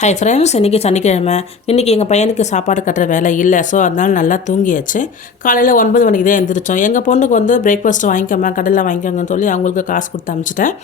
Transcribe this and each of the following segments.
Hi friends, இன்றைக்கி சனிக்கிழமை. இன்றைக்கி எங்கள் பையனுக்கு சாப்பாடு கட்டுற வேலை இல்லை. ஸோ அதனால் நல்லா தூங்கியாச்சு. காலையில் 9 மணிக்கு தான் எழுந்திரிச்சோம். எங்கள் பொண்ணுக்கு வந்து பிரேக்ஃபாஸ்ட் வாங்கிக்கோமா, கடையில் வாங்கிக்கோங்கன்னு சொல்லி அவங்களுக்கு காசு கொடுத்து அனுப்பிச்சிட்டேன்.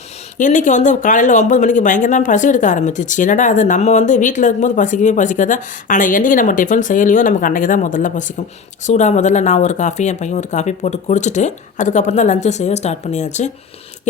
இன்றைக்கி வந்து காலையில் 9 மணிக்கு பயங்கரமாக பசி எடுக்க ஆரம்பிச்சிச்சு. என்னடா அது, நம்ம வந்து வீட்டில் இருக்கும்போது பசிக்கவே பசிக்காதா, ஆனால் என்றைக்கு நம்ம டிஃபன் செய்யலையோ நமக்கு அன்றைக்கி தான் முதல்ல பசிக்கும். சூடாக முதல்ல நான் ஒரு காஃபி, என் பையன் ஒரு காஃபி போட்டு குடிச்சிட்டு அதுக்கப்புறம் தான் லஞ்சு செய்ய ஸ்டார்ட் பண்ணியாச்சு.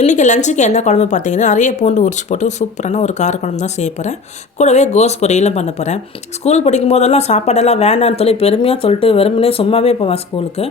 இன்றைக்கி லஞ்சுக்கு என்ன குழம்பு பார்த்தீங்கன்னா, நிறைய பூண்டு உரிச்சு போட்டு சூப்பரான ஒரு கார குழம்பு தான் செய்ய போகிறேன். கூடவே கோஸ் பொரியலும் பண்ண போகிறேன். ஸ்கூல் படிக்கும் போதெல்லாம் சாப்பாடெல்லாம் வேண்டான்னு சொல்லி பெருமையாக சொல்லிட்டு வெறுமனே சும்மாவே போவேன் ஸ்கூலுக்கு.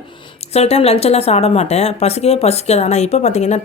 சில டைம் லஞ்செல்லாம் சாப்பிட மாட்டேன், பசிக்கவே பசிக்காது. ஆனால் இப்போ பார்த்தீங்கன்னா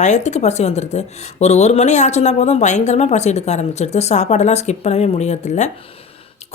டயத்துக்கு பசி வந்துடுது. ஒரு மணி ஆச்சுன்னா போதும் பயங்கரமாக பசி எடுக்க ஆரம்பிச்சிடுது. சாப்பாடெல்லாம் ஸ்கிப் பண்ணவே முடியறதில்ல.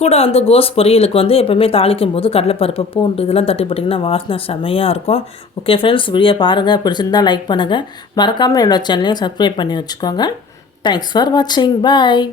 கூட வந்து கோஸ் பொரியலுக்கு வந்து எப்போவுமே தாளிக்கும் போது கடலைப்பருப்பு, பூண்டு இதெல்லாம் தட்டி போட்டிங்கன்னா வாசனை செமையாக இருக்கும். ஓகே ஃப்ரெண்ட்ஸ், வீடியோ பாருங்கள், பிடிச்சிருந்தால் லைக் பண்ணுங்கள், மறக்காமல் என்னோடய சேனலையும் சப்ஸ்கிரைப் பண்ணி வச்சுக்கோங்க. தேங்க்ஸ் ஃபார் வாட்சிங். பாய்.